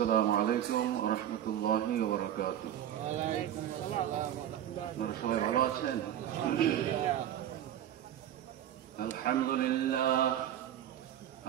আসসালামু আলাইকুম ওয়া রাহমাতুল্লাহি ওয়া বারাকাতুহু। ওয়ালাইকুম আসসালাম ওয়া রাহমাতুল্লাহ। আপনারা সবাই ভালো আছেন?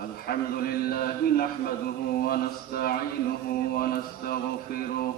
আলহামদুলিল্লাহ নাহমাদুহু ওয়া নাস্তাঈনুহু ওয়া নাস্তাগফিরুহ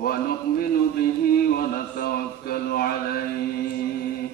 ওয়া নু'মিনু বিহি ওয়া নাতাওয়াক্কালু আলাইহি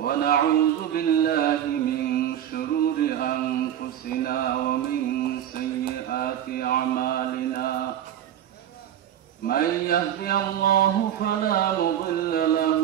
ওয়া না'উযু বিল্লাহি মিন শুরুরি আনফুসিনা ওয়া মিন সাইয়্যাতি আ'মালিনা। من يهدي الله فلا مضل له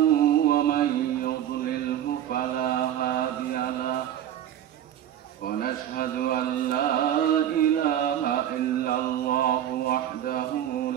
ومن يضلله فلا هادي له ونشهد أن لا إله إلا الله وحده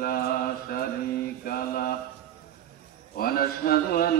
لا شريك له ونشهد أن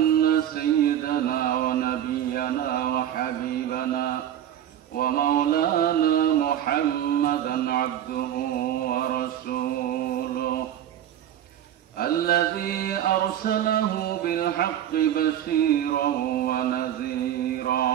سيدنا ونبينا وحبيبنا ومولانا محمدا عبده ورسوله الذي أرسله بالحق بشيرا ونذيرا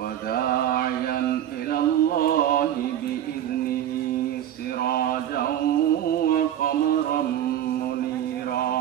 وداعيا إلى الله بإذنه سراجا وقمرا منيرا.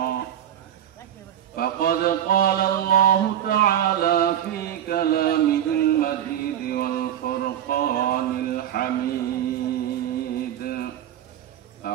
فقد قال الله تعالى في كلامه المجيد والفرقان الحميد: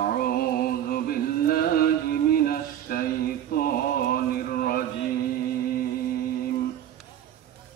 أعوذ بالله من الشيطان الرجيم.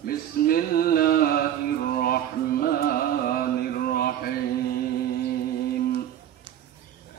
بسم الله الرحمن الرحيم.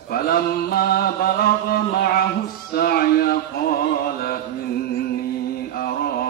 فلما بلغ معه السعي قال إني أرى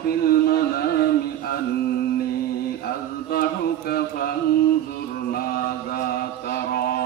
في المنام أني أذبحك فانظر ماذا ترى.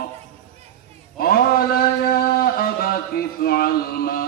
قال يا أبت افعل ما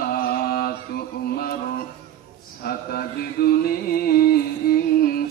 تؤمر ستجدني إن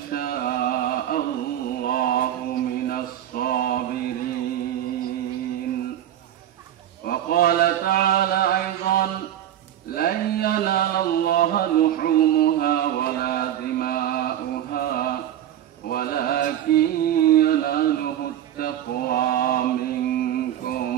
شاء الله من الصابرين. وقال تعالى أيضا: لن ينال الله لحومها ولا دماؤها ولكن يناله التقوى منكم.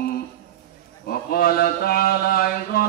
وقال تعالى أيضا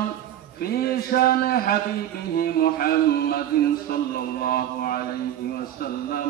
في شأن حبيبه محمد صلى الله عليه وسلم: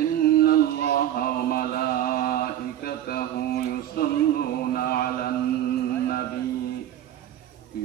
إن الله وملائكته يصلون على النبي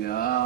يا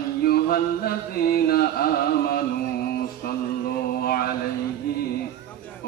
أيها الذين آمنوا صلوا عليه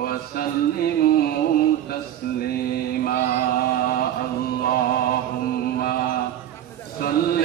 وسلموا تسليما. اللهم صل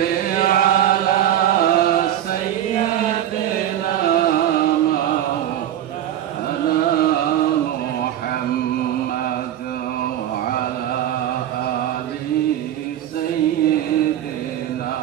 على سيدنا مولانا محمد وعلى آل سيدنا.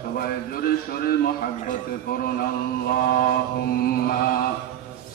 সবাই জোরে সোরে মহব্বত করুন: আল্লাহুম্মা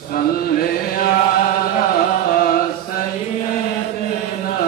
সাল্লি আলা সাইয়্যিদিনা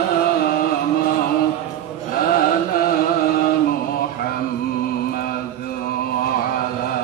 মাওলানা মুহাম্মদ ওয়া আলা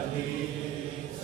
আলি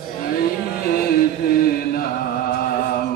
সাইয়্যিদিনা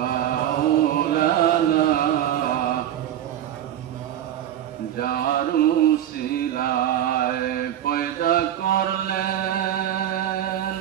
মাওলানা যার উসিলায় পয়দা করলেন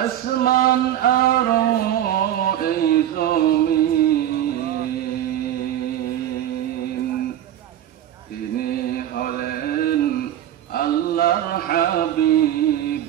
আসমান আর এই জমিন। তিনি হলেন আল্লাহর হাবিব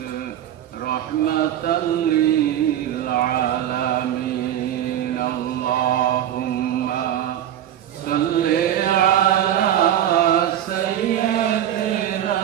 রহমাতাল লিল আলামিন। আল্লাহুম্মা সাল্লি আলা সাইয়্যিদিনা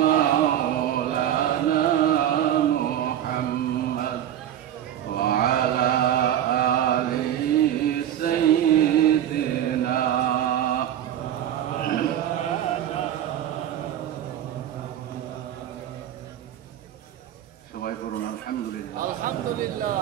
মাওলানা মুহাম্মদ ওয়া আলা আলি সাইয়্যিদিনা। সবাই বলুন আলহামদুলিল্লাহ। আলহামদুলিল্লাহ।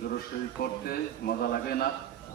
দুরূদ শরীফ পড়তে মজা লাগে না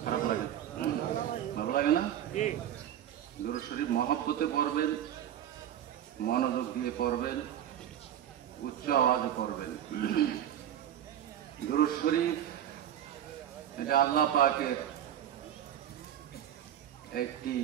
খারাপ লাগে? ভালো লাগে না? দুরূদ শরীফ মহব্বতে পড়বেন, মনোযোগ দিয়ে পড়বেন, উচ্চ আওয়াজে পড়বেন। দুরূদ শরীফ এটা আল্লাহ পাকের একটি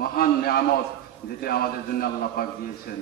মহান নিয়ামত, যেটা আমাদের জন্য আল্লাহ পাক দিয়েছেন।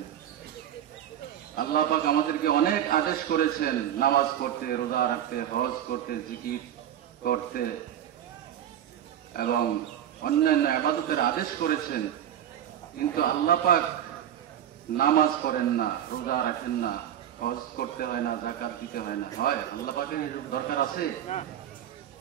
আল্লাহ পাক আমাদেরকে অনেক আদেশ করেছেন নামাজ পড়তে, রোজা রাখতে, হজ করতে, জিকির করতে এবং অন্যান্য ইবাদতের আদেশ করেছেন। কিন্তু আল্লাহ পাক নামাজ পড়েন না, রোজা রাখেন না, হজ করতে হয় না, যাকাত দিতে হয় না। হয় আল্লাহ পাকের দরকার আছে?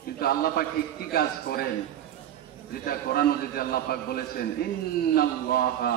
কিন্তু আল্লাহ পাক একটি কাজ করেন, যেটা কোরআন মাজিদে আল্লাহ পাক বলেছেন, ইন্নাল্লাহা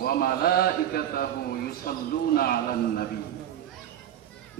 ওয়া মালাইকাতাহু ইউসাল্লুনা আলান নবী।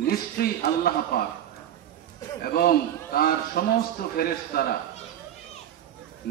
নিশ্চয়ই আল্লাহ পাক এবং তার সমস্ত ফেরেশতারা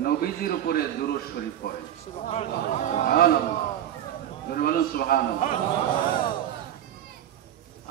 নবীজির উপরে দুরূদ শরীফ পড়েন। সুবহানাল্লাহ, জোরে বলুন সুবহানাল্লাহ।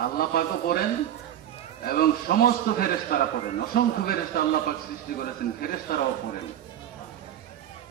আল্লাহ পাকও পড়েন এবং সমস্ত ফেরেশতারা পড়েন। অসংখ্য ফেরেশতা আল্লাহ পাক সৃষ্টি করেছেন, ফেরেশতারাও পড়েন।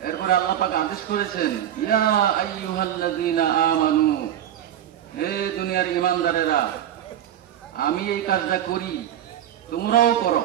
এরপরে আল্লাহ পাক আদেশ করেছেন, ইয়া আইয়ুহাল্লাযীনা আমানু, হে দুনিয়ার ঈমানদারেরা, আমি এই কাজটা করি, তোমরাও করো।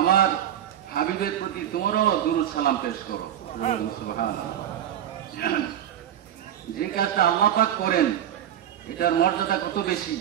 আমার হাবিবের প্রতি তোমরাও দুরূদ সালাম পেশ করো। সুবহানাল্লাহ। যে কাজটা আল্লাহ পাক করেন, এটার মর্যাদা কত বেশি,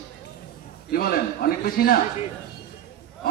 কি বলেন? অনেক বেশি না?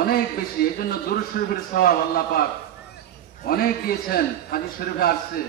অনেক বেশি। এই জন্য দুরূদ শরীফের সওয়াব আল্লাহ পাক অনেক দিয়েছেন। হাদিস শরীফে আসছে,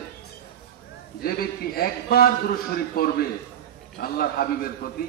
যে ব্যক্তি একবার দুরূদ শরীফ পড়বে আল্লাহর হাবিবের প্রতি,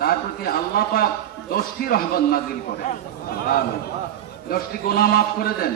তার প্রতি আল্লাহ পাক 10টি রহমত নাজিল করেন। সুবহানাল্লাহ। 10টি গুনাহ মাফ করে দেন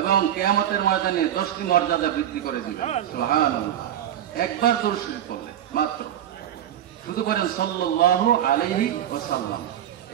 এবং কিয়ামতের ময়দানে 10টি মর্যাদা বৃদ্ধি করে দিবেন। সুবহানাল্লাহ। একবার দুরূদ শরীফ পড়লে মাত্র, শুধু করেন সাল্লাল্লাহু আলাইহি ওয়াসাল্লাম,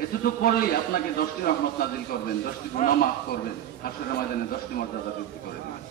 এতটুকু পড়লেই আপনাকে 10টি রহমত নাজিল করবেন, 10টি গুনাহ মাফ করবেন, হাসরের ময়দানে 10টি মর্যাদা বৃদ্ধি করে দিবেন।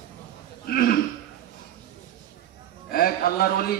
এক আল্লাহর ওলি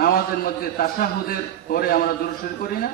নামাজের মধ্যে তাশাহুদের পরে আমরা দুরূদ শরীফ করি না,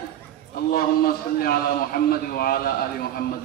আল্লাহুম্মা সাল্লি আলা মুহাম্মাদ ওয়া আলা আলি মুহাম্মাদ,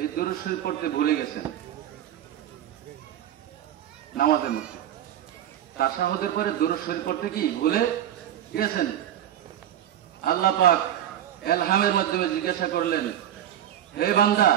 এই দুরূদ শরীফ পড়তে ভুলে গেছেন নামাজের মধ্যে। তাশাহুদের পরে দুরূদ শরীফ পড়তে কি ভুলে গেছেন? আল্লাহ পাক ইলহামের মাধ্যমে জিজ্ঞাসা করলেন, হে বান্দা,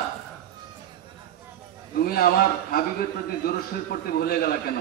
তুমি আমার হাবিবের প্রতি দুরূদ শরীফ পড়তে ভুলে গেলা কেন?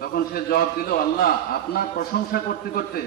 তখন সে জবাব দিল, আল্লাহ, আপনার প্রশংসা করতে করতে,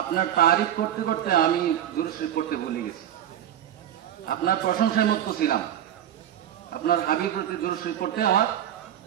আপনার তারিফ করতে করতে আমি দুরূদ শরীফ পড়তে ভুলে গেছি। আপনার প্রশংসায় মত্ত ছিলাম, আপনার হাবিবের প্রতি দুরূদ শরীফ পড়তে আমার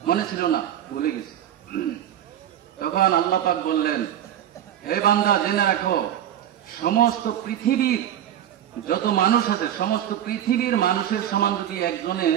মনে ছিল না, ভুলে গেছি। তখন আল্লাহ পাক বললেন, হে বান্দা, জেনে রাখো, সমস্ত পৃথিবীর যত মানুষ আছে, সমস্ত পৃথিবীর মানুষের সমান যদি একজনে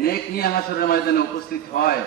নেক নিয়ে হাসরের ময়দানে উপস্থিত হয়,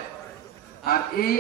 আর এই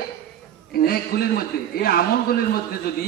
নেকগুলির মধ্যে, এই আমলগুলির মধ্যে যদি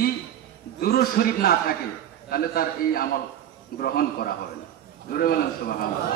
দুরূদ শরীফ না থাকে, তাহলে তার এই আমল গ্রহণ করা হবে না। জোরে বলেন সুবহানাল্লাহ।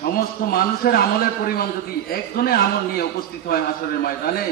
সমস্ত মানুষের আমলের পরিমাণ যদি একজনে আমল নিয়ে উপস্থিত হয় হাসরের ময়দানে,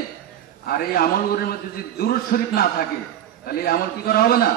আর এই আমলগুলির মধ্যে যদি দুরূদ শরীফ না থাকে, তাহলে এই আমল কি করা হবে না?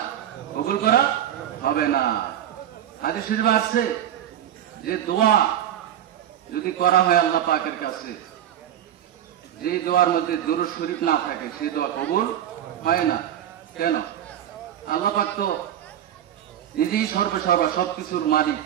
কবুল করা হবে না। হাদিস শরীফে আছে যে দোয়া যদি করা হয় আল্লাহ পাকের কাছে, যে দোয়ার মধ্যে দুরূদ শরীফ না থাকে, সেই দোয়া কবুল হয় না। কেন? আল্লাহ পাক তো নিজেই সর্বসর্বা, সবকিছুর মালিক।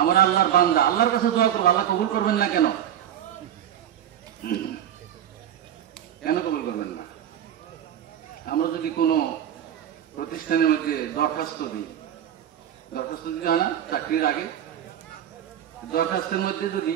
আমরা আল্লাহর বান্দা, আল্লাহর কাছে দোয়া করবো, আল্লাহ কবুল করবেন না কেন? কেন কবুল করবেন না? আমরা যদি কোনো প্রতিষ্ঠানের মধ্যে দরখাস্ত দিই, দরখাস্ত দিতে হয় না চাকরির আগে, দরখাস্তের মধ্যে যদি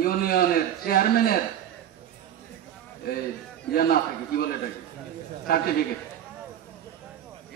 ইউনিয়নের চেয়ারম্যানের ইয়ে না থাকে, কি বলে এটাকে, সার্টিফিকেট,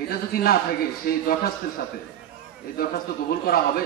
এটা যদি না থাকে সেই দরখাস্তের সাথে, এই দরখাস্ত কবুল করা হবে?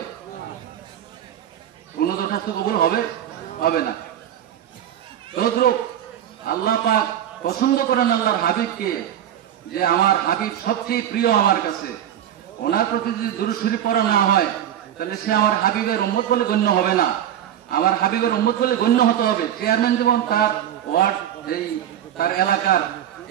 কোন দরখাস্ত কবুল হবে? হবে না। তদ্রূপ আল্লাহ পাক পছন্দ করেন আল্লাহর হাবিবকে, যে আমার হাবিব সবচেয়ে প্রিয় আমার কাছে, ওনার প্রতি যদি দুরূদ শরীফ পড়া না হয়, তাহলে সে আমার হাবিবের উম্মত বলে গণ্য হবে না। আমার হাবিবের উম্মত বলে গণ্য হতে হবে। চেয়ারম্যান যেমন তার ওয়ার্ড, এই তার এলাকার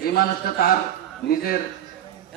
এই মানুষটা তার নিজের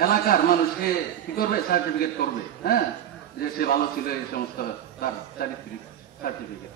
এলাকার মানুষকে কি করবে? সার্টিফিকেট করবে, হ্যাঁ, যে সে ভালো ছিল, এই সমস্ত তার চারিত্রিক সার্টিফিকেট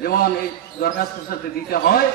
যেমন এই দরখাস্তের সাথে দিতে হয়,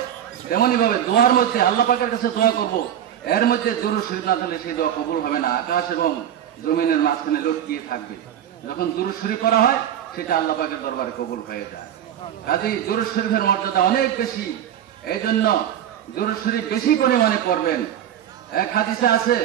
তেমনি ভাবে দোয়ার মধ্যে আল্লাহ পাকের কাছে দোয়া করব, এর মধ্যে দুরূদ শরীফ না দিলে সেই দোয়া কবুল হবে না। আকাশ এবং জমিনের মাঝখানে লটকিয়ে থাকবে। যখন দুরূদ শরীফ করা হয় সেটা আল্লাহ পাকের দরবারে কবুল হয়ে যায়। কাজেই দুরূদ শরীফের মর্যাদা অনেক বেশি, এই জন্য দুরূদ শরীফ বেশি পরিমাণে পড়বেন। এক হাদিসে আছে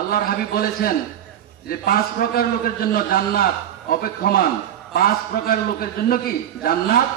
আল্লাহর হাবিব বলেছেন যে 5 প্রকার লোকের জন্য জান্নাত অপেক্ষমান, 5 প্রকার লোকের জন্য কি জান্নাত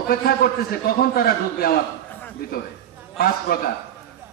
অপেক্ষা করতেছে, কখন তারা ঢুকবে আমার ভিতরে। 5 প্রকার,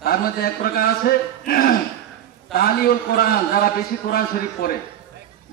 তার মধ্যে এক প্রকার আছে তালিউল কোরআন, যারা বেশি কোরআন শরীফ পড়ে,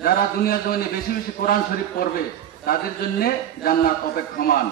যারা দুনিয়া জমিনে বেশি বেশি কোরআন শরীফ পড়বে তাদের জন্য জান্নাত অপেক্ষমান।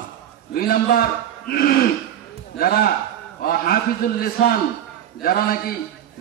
2 নাম্বার যারা হাফিজুল লিসান, যারা নাকি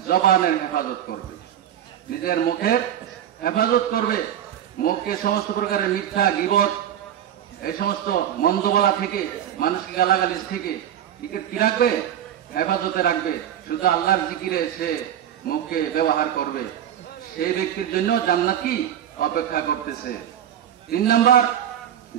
জবানের হেফাজত করবে, নিজের মুখের হেফাজত করবে, মুখকে সমস্ত প্রকারের মিথ্যা গীবত এই সমস্ত মন্দ বলা থেকে, মানুষকে গালাগালিজ থেকে কি রাখবে, হেফাজতে রাখবে, শুধু আল্লাহর জিকিরে সে মুখকে ব্যবহার করবে, সেই ব্যক্তির জন্য জান্নাত কি অপেক্ষা করতেছে। 3 নাম্বার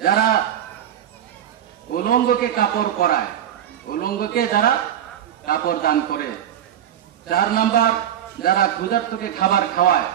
যারা উলঙ্গকে কাপড় পরায়, উলঙ্গকে যারা কাপড় দান করে। 4 নাম্বার যারা ক্ষুধার্তকে খাবার খাওয়ায়,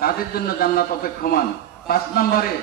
তাদের জন্য জান্নাত অপেক্ষমান। 5 নম্বরে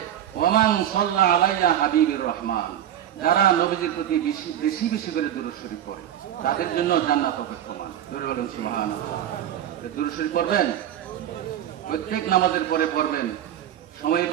ওমান সাল্লা আলাইয়া হাবিবুর রহমান, যারা নবীজির প্রতি বেশি বেশি করে দুরূদ শরীফ পড়ে, তাদের জন্য জান্নাত অপেক্ষমান। জোরে বলুন সুবহানাল্লাহ। দুরূদ শরীফ পড়বেন, প্রত্যেক নামাজের পরে পড়বেন। সময়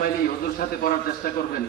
পাইলেই ওযুর সাথে পড়ার চেষ্টা করবেন,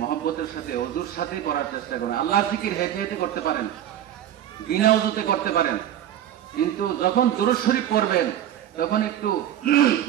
মহব্বতের সাথে ওযুর সাথেই পড়ার চেষ্টা করবেন। আল্লাহর জিকির হেঁটে হেঁটে করতে পারেন, বিনা ওযুতে করতে পারেন, কিন্তু যখন দুরূদ শরীফ পড়বেন তখন একটু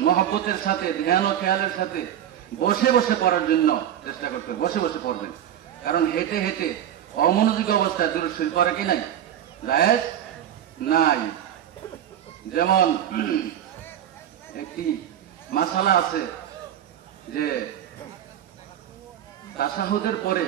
মহব্বতের সাথে, ধ্যান ও খেয়ালের সাথে বসে বসে পড়ার জন্য চেষ্টা করতে, বসে বসে পড়বেন। কারণ হেঁটে হেঁটে অমনোযোগী অবস্থায় দুরূদ শরীফ পড়া কি নাই, জায়েজ নাই। যেমন একটি মাসালা আছে যে তাশাহুদের পরে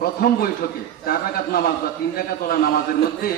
প্রথম বৈঠকে 4 রাকাত নামাজ বা 3 রাকাত ওলা নামাজের মধ্যে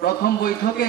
প্রথম বৈঠকে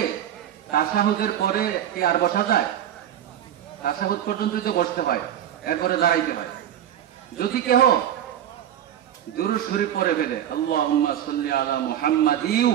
তাশাহুদের পরে কি আর বসা যায়? তাশাহুদ পর্যন্ত তো বসতে হয়, এরপরে দাঁড়াইতে হয়। যদি কেহ দুরূদ শরীফ পড়ে ফেলে, আল্লাহুম্মা সাল্লি আলা মুহাম্মাদিউ,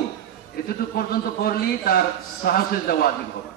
এতটুকু পর্যন্ত পড়লি তার সাহসেজদা ওয়াজিব হবে।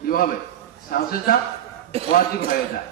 কি হবে? সাহসেজদা ওয়াজিব হয়ে যায়।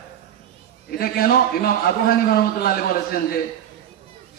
এটা কেন? ইমাম আবু হানিফা রাহমাতুল্লাহ আলাইহি বলেছেন যে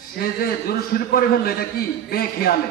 সে যে দুরূদ শরীফ পড়ে ফেললো এটা কি বেখেয়ালে,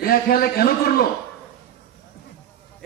বেখেয়ালে কেন করলো?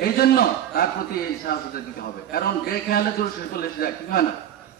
এই জন্য তার প্রতি এই সাহসেজদা দিতে হবে। কারণ বেখেয়ালে দুরূদ শরীফ পড়লে সেটা কি হয় না,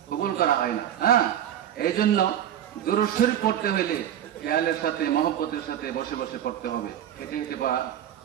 কবুল করা হয় না। হ্যাঁ, এই জন্য দুরূদ শরীফ পড়তে হইলে খেয়ালের সাথে, মহব্বতের সাথে বসে বসে পড়তে হবে, হেঁটে হেঁটে বা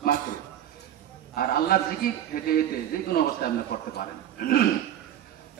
মাকরুহ। আর আল্লাহর জিকির হেঁটে হেঁটে যে কোনো অবস্থায় আপনি পড়তে পারেন।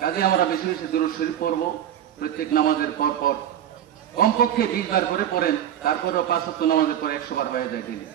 কাজে আমরা বেশি বেশি দুরূদ শরীফ পড়বো। প্রত্যেক নামাজের পর পর কমপক্ষে 20 বার করে পড়েন, তারপরেও 5 ওয়াক্ত নামাজের পরে 100 বার হয়ে যায় ডেইলি।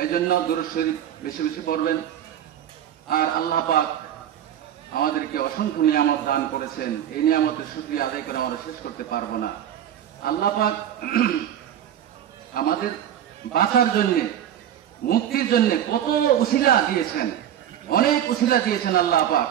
এই জন্য দুরূদ শরীফ বেশি বেশি পড়বেন। আর আল্লাহ পাক আমাদেরকে অসংখ্য নিয়ামত দান করেছেন, এই নিয়ামতের শুকরিয়া আদায় করে আমরা শেষ করতে পারবো না। আল্লাহ পাক আমাদের বাঁচার জন্য, মুক্তির জন্য কত উসিলা দিয়েছেন, অনেক উসিলা দিয়েছেন আল্লাহ পাক।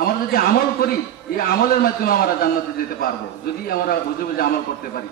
আমরা যদি আমল করি, এই আমলের মাধ্যমে আমরা জান্নাতে যেতে পারবো, যদি আমরা বুঝে বুঝে আমল করতে পারি।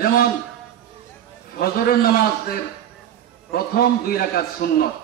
যেমন ফজরের নামাজের প্রথম 2 রাকাত সুন্নত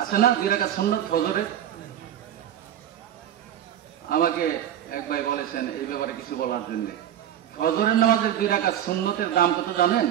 আছে না, 2 রাকাত সুন্নত ফজরের। আমাকে এক ভাই বলেছেন এই ব্যাপারে কিছু বলার জন্য। ফজরের নামাজের 2 রাকাত সুন্নতের দাম কত জানেন?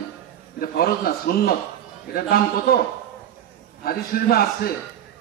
এটা ফরজ না, সুন্নত, এটার দাম কত? হাদিস শরীফে আছে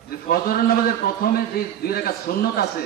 যে ফজরের নামাজের প্রথমে যে 2 রাকাত সুন্নত আছে,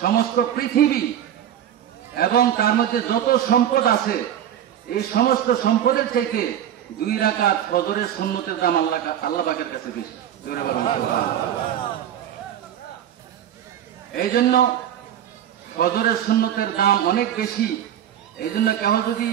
সমস্ত পৃথিবী এবং তার মধ্যে যত সম্পদ আছে, এই সমস্ত সম্পদের চাইতে 2 রাকাত ফজরের সুন্নতের দাম আল্লাহ পাকের কাছে বেশি। জোরে বলুন সুবহানাল্লাহ। এই জন্য ফজরের সুন্নতের দাম অনেক বেশি। এই জন্য কেউ যদি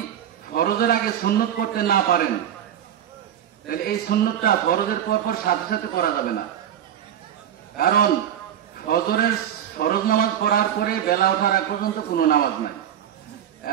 ফরজের আগে সুন্নত করতে না পারেন, তাহলে এই সুন্নতটা ফরজের পর পর সাথে সাথে পড়া যাবে না। কারণ ফজরের ফরজ নামাজ পড়ার পরে বেলা ওঠার আগ পর্যন্ত কোনো নামাজ নাই,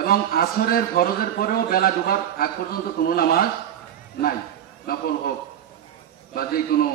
এবং আসরের ফরজের পরেও বেলা ডুবার আগ পর্যন্ত কোনো নামাজ নাই। নফল হোক বা যে কোনো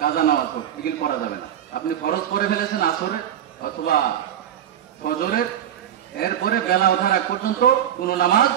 কাজা নামাজ হোক, এগুলো পড়া যাবে না। আপনি ফরজ পড়ে ফেলেছেন আসরের অথবা ফজরের, এরপরে বেলা ওঠার আগ পর্যন্ত কোনো নামাজ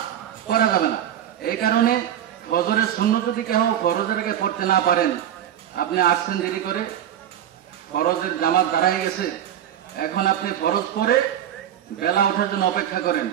পড়া যাবে না। এই কারণে ফজরের সুন্নত যদি কেউ ফরজের আগে পড়তে না পারেন, আপনি আসছেন দেরি করে, ফরজের জামাত দাঁড়াই গেছে, এখন আপনি ফরজ পরে বেলা ওঠার জন্য অপেক্ষা করেন।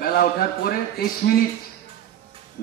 বেলা ওঠার পরে 23 মিনিট,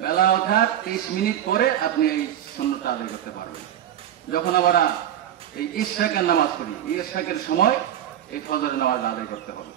বেলা ওঠার 23 মিনিট পরে আপনি এই সুন্নতটা আদায় করতে পারবেন। যখন আমরা এই ইশরাকের নামাজ পড়ি, এই ইশরাকের সময় এই ফজরের নামাজ আদায় করতে হবে।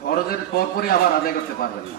ফরজের পরে আবার আদায় করতে পারবেন না।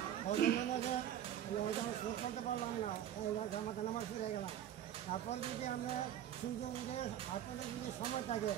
তারপর যদি আমরা সূর্য উঠে আপনাদের যদি সময় থাকে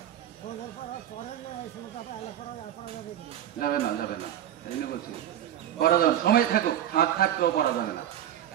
পরের যাবে না, যাবে না, এই নিয়ে বলছি পড়া যাবে, সময় থাকুক, ফাঁক থাকলেও পড়া যাবে না।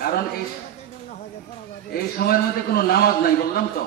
কারণ এই সময়ের মধ্যে কোনো নামাজ নাই, বললাম তো।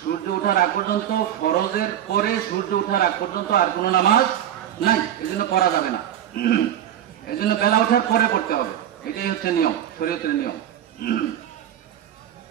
সূর্য ওঠার আগ পর্যন্ত, ফরজের পরে সূর্য ওঠার আগ পর্যন্ত আর কোনো নামাজ নাই, এই জন্য পড়া যাবে না। এই জন্য বেলা ওঠার পরে পড়তে হবে, এটাই হচ্ছে নিয়ম, শরীয়তের নিয়ম।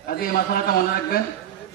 কাজে এই মাসালাটা মনে রাখবেন,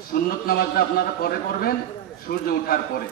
সুন্নত নামাজটা আপনারা পরে পড়বেন, সূর্য ওঠার পরে।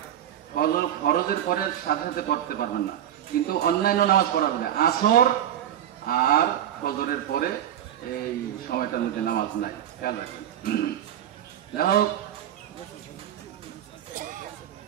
ফরজের পরে সাথে সাথে পড়তে পারবেন না, কিন্তু অন্যান্য নামাজ পড়া যাবে। আসর আর ফজরের পরে এই সময়টার মধ্যে নামাজ নাই, খেয়াল রাখবেন। যাই হোক,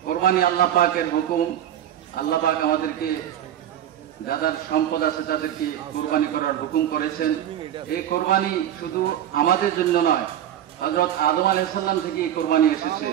কোরবানি আল্লাহ পাকের হুকুম। আল্লাহ পাক আমাদেরকে যাদের সম্পদ আছে তাদেরকে কোরবানি করার হুকুম করেছেন। এই কোরবানি শুধু আমাদের জন্য নয়, হযরত আদম আলাইহিস সালাম থেকে এই কোরবানি এসেছে।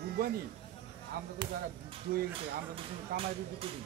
কুরবানি আমরা তো যারা যুদ্ধ হয়ে গেছে, আমরা তো কামাই রুজি করি,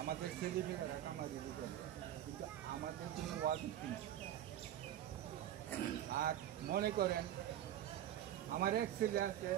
আমাদের ছেলেমেয়েরা কামাই রুজি করে, কিন্তু আমাদের জন্য ওয়াজিব কি? আর মনে করেন আমার এক ছেলে আছে,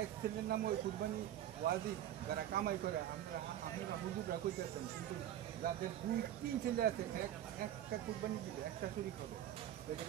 এক ছেলের নাম ওই কুরবানি ওয়াজিব, যারা কামাই করে, আপনারা হুজুররা কইতেছেন, কিন্তু যাদের 2-3 ছেলে আছে, একটা কুরবানি দিবে, একটা শরীক হবে,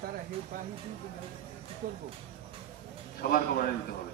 তারা হে বাহিনী কি করবো? সবার কোরবানি দিতে হবে,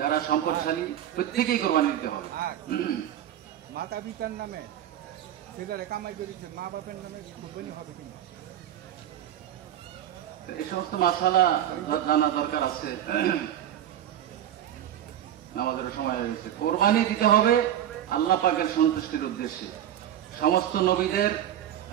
যারা সম্পদশালী প্রত্যেকেই কোরবানি দিতে হবে। আর মাতা পিতার নামে ছেলেরা কামাই করেছে, মা বাপের নামে কুরবানি হবে কিনা? এই সমস্ত মাসালা জানা দরকার আছে। আমাদের সময় হয়ে গেছে। কোরবানি দিতে হবে আল্লাহ পাকের সন্তুষ্টির উদ্দেশ্যে। সমস্ত নবীদের,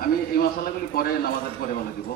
আমি এই মশালাগুলি পরে নামাজের পরে বলে দিব,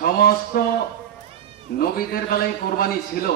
সমস্ত নবীদের বেলায় কোরবানি ছিল,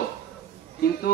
কিন্তু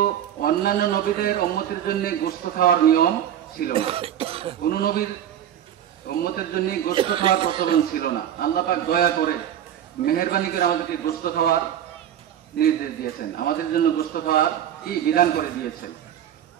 অন্যান্য নবীদের উম্মতের জন্য গোশত খাওয়ার নিয়ম ছিল না। কোন নবীর উম্মতের জন্য গোশত খাওয়ার প্রচলন ছিল না। আল্লাহ পাক দয়া করে, মেহেরবানি করে আমাদেরকে গোশত খাওয়ার নির্দেশ দিয়েছেন, আমাদের জন্য গোশত খাওয়ার কি বিধান করে দিয়েছেন।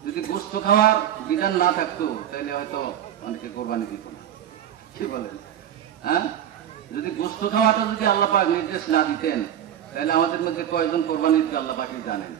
যদি গোশত খাওয়ার বিধান না থাকতো তাহলে হয়তো অনেকে কোরবানি দিত না। কি বলেন? হ্যাঁ, যদি গোশত খাওয়াটা যদি আল্লাহ পাক নির্দেশ না দিতেন তাহলে আমাদের মধ্যে কয়জন কোরবানি দিতে আল্লাহ পাকই জানেন।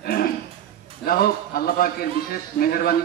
যা হোক, আল্লাহ পাকের বিশেষ মেহেরবানি,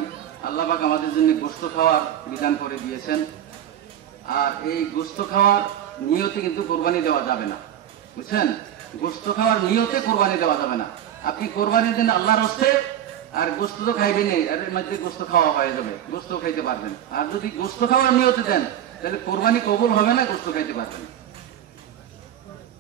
আল্লাহ পাক আমাদের জন্য গোশত খাওয়ার বিধান করে দিয়েছেন। আর এই গোশত খাওয়ার নিয়তে কিন্তু কোরবানি দেওয়া যাবে না, বুঝছেন? গোশত খাওয়ার নিয়তে কোরবানি দেওয়া যাবে না। আপনি কোরবানি দেন আল্লাহর হস্তে, আর গোশত তো খাইবেন, এর মধ্যে গোশত খাওয়া হয়ে যাবে, গোশত খাইতে পারবেন। আর যদি গোশত খাওয়ার নিয়তে দেন তাহলে কোরবানি কবুল হবে না, গোশত খাইতে পারবেন।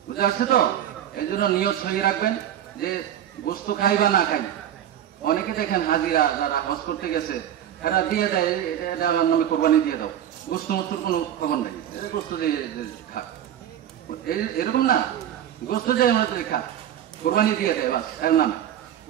বুঝতে পারছে তো? এই জন্য নিয়ত সহি রাখবেন যে গোশত খাই বা না খাই। অনেকে দেখেন হাজিরা যারা হজ করতে গেছে, এরা দিয়ে দেয়, এটা আমার নামে কোরবানি দিয়ে দাও, গোশত মস্তুর কোনো খবর নেই, গোশত দিয়ে খাক, এরকম না। গোশত যে খাক, কোরবানি দিয়ে দেয়, বাস এর নামে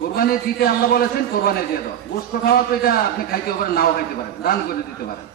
কোরবানি দিতে আল্লাহ বলেছেন কোরবানি দিয়ে দাও। গোশত খাওয়া তো এটা আপনি খাইতে পারেন, নাও খাইতে পারেন, দান করে দিতে পারেন।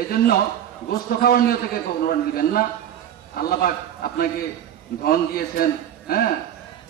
এই জন্য গোশত খাওয়ার নিয়ত থেকে কোরবানি দিবেন না। আল্লাহ পাক আপনাকে ধন দিয়েছেন, হ্যাঁ,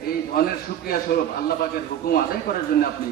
এই ধনের শুকরিয়া স্বরূপ আল্লাহ পাকের হুকুম আদায় করার জন্য আপনি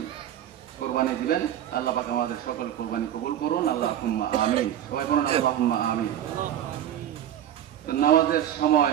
কোরবানি দিবেন। আল্লাহ পাক আমাদের সকল কোরবানি কবুল করুন। আল্লাহুম্মা আমিন। সবাই বলুন আল্লাহুম্মা আমিন। নামাজের সময়